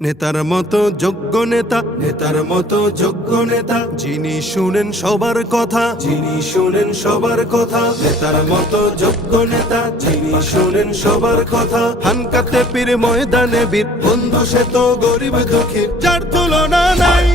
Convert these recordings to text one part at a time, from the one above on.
নেতার মতো যোগ্য নেতা, নেতার মতো যোগ্য নেতা, যিনি শুনেন সবার কথা, যিনি শুনেন সবার কথা। নেতার মতো যোগ্য নেতা, যিনি শুনেন সবার কথা। হানকাতে পীর ময়দানে বীর, বন্ধু সে তো গরিব দুঃখীর, যার তুলনা নাই।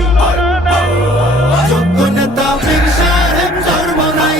যোগ্য নেতা পীর সাহেব চরমনাই,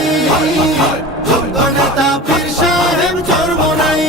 যোগ্য নেতা পীর সাহেব চরমনাই,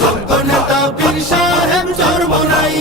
যোগ্য নেতা পীর সাহেব চরমনাই,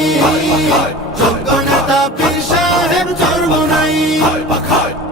যোগ্য নেতা পীর সাহেব চরমনাই।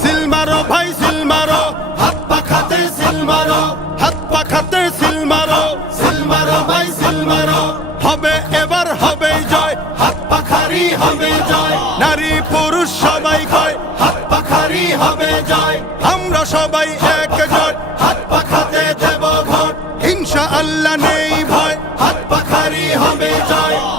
সিল মারো ভাই সিল মারো, হাত পাখাতে সিল মারো, হাত পাখাতে সিল মারো, সিল মারো ভাই সিল মারো। হবে এবার হবে জয়, হাত পাখারি হবে জয়। নারী পুরুষ সবাই কয়, হাত পাখারি হবে জয়। আমরা সবাই একজোট, হাত পাখাতে দেব ভোট, ইনশাআল্লাহ নেই ভয়। হাত পাখারি হবে জয়।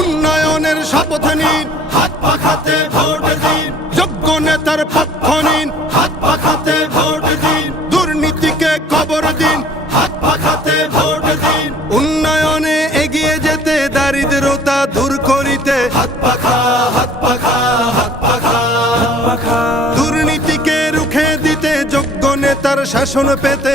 উন্নয়নের শপথ নিন, হাত পাখাতে ভোট দিন। যোগ্য নেতার পক্ষ নিন, হাত পাখাতে ভোট দিন। দুর্নীতিকে কবর দিন, হাত পাখাতে ভোট দিন। উন্নয়নে এগিয়ে যেতে, দারিদ্রতা দূর করিতে, হাত পাখা হাত পাখা হাত পাখা হাত পাখা। দুর্নীতিকে রুখে দিতে, যোগ্য নেতার শাসন পেতে,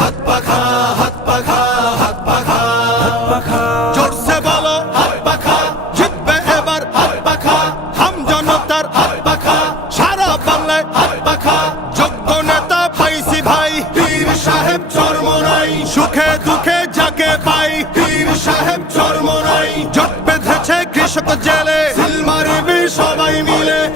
হাত পাখা হাত পাখা হাত পাখা হাত পাখা। জোরসে বলো হাত পাখা, জিতবে এবার হাত পাখা। হাম জনতার হাত পাখা, সারা বাংলায় হাত পাখা। যোগ্য নেতা পাইছি ভাই, পীর সাহেব চরমনাই। সুখে দুঃখে যাকে পাই, পীর সাহেব চরমনাই। জট বেঁধেছে কৃষক জেলে, সিল মারবে সবাই মিলে।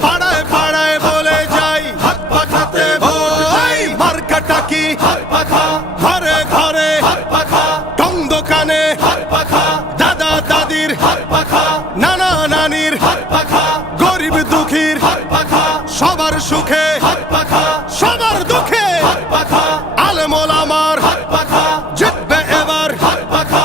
পাড়ায় পাড়ায় বলে যাই, হাত পাখাতে ভোট চাই। মার্কাটা কি হাত পাখা, ঘরে ঘরে হাত পাখা। টং দোকানে হাত পাখা, দাদা দাদির হাত পাখা, নানা নানির হাত পাখা। গরিব দুঃখীর হাত পাখা, সবার সুখে হাত পাখা, সবার দুঃখে হাত পাখা। আলেম ওলামার হাত পাখা, জিতবে এবার হাত পাখা।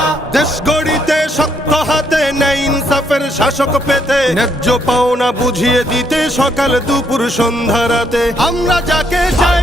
দেশ গড়িতে শক্ত হাতে, ন্যায় ইনসাফের শাসক পেতে, ন্যায্য পাওনা বুঝিয়ে দিতে, সকাল দুপুর সন্ধ্যা রাতে আমরা যাকে চাই।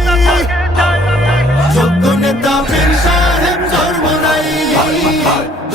যোগ্য নেতা পীর সাহেব চরমনাই,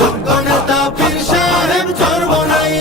যোগ্য নেতা পীর সাহেব চরমনাই,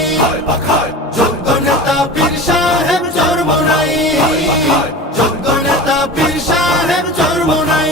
যোগ্য নেতা পীর সাহেব চরমনাই, যোগ্য নেতা পীর সাহেব চরমনাই।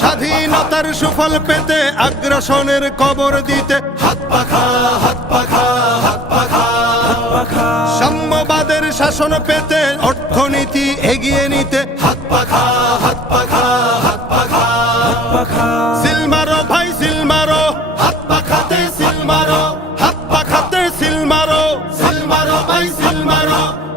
স্বাধীনতার সুফল পেতে, আগ্রাসনের কবর দিতে, হাত পাখা হাত পাখা হাত পাখা হাত পাখা। সাম্যবাদের শাসন পেতে, অর্থনীতি এগিয়ে নিতে, হাত পাখা হাত পাখা হাত পাখা হাত পাখা। সিল মারো ভাই সিল মারো, হাত পাখাতে সিল মারো, হাত পাখাতে সিল মারো, সিল মারো ভাই সিল মারো।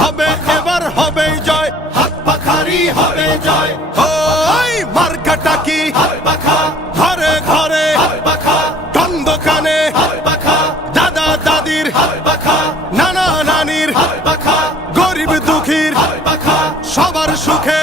হবে এবার হবে জয়, হাত পাখারি হবে জয়। ওই মার্কাটা কি হাত পাখা, ঘরে ঘরে হাত পাখা। টং দোকানে হাত পাখা, দাদা দাদির হাত পাখা, নানা নানির হাত পাখা। গরিব দুঃখীর হাত পাখা, সবার সুখে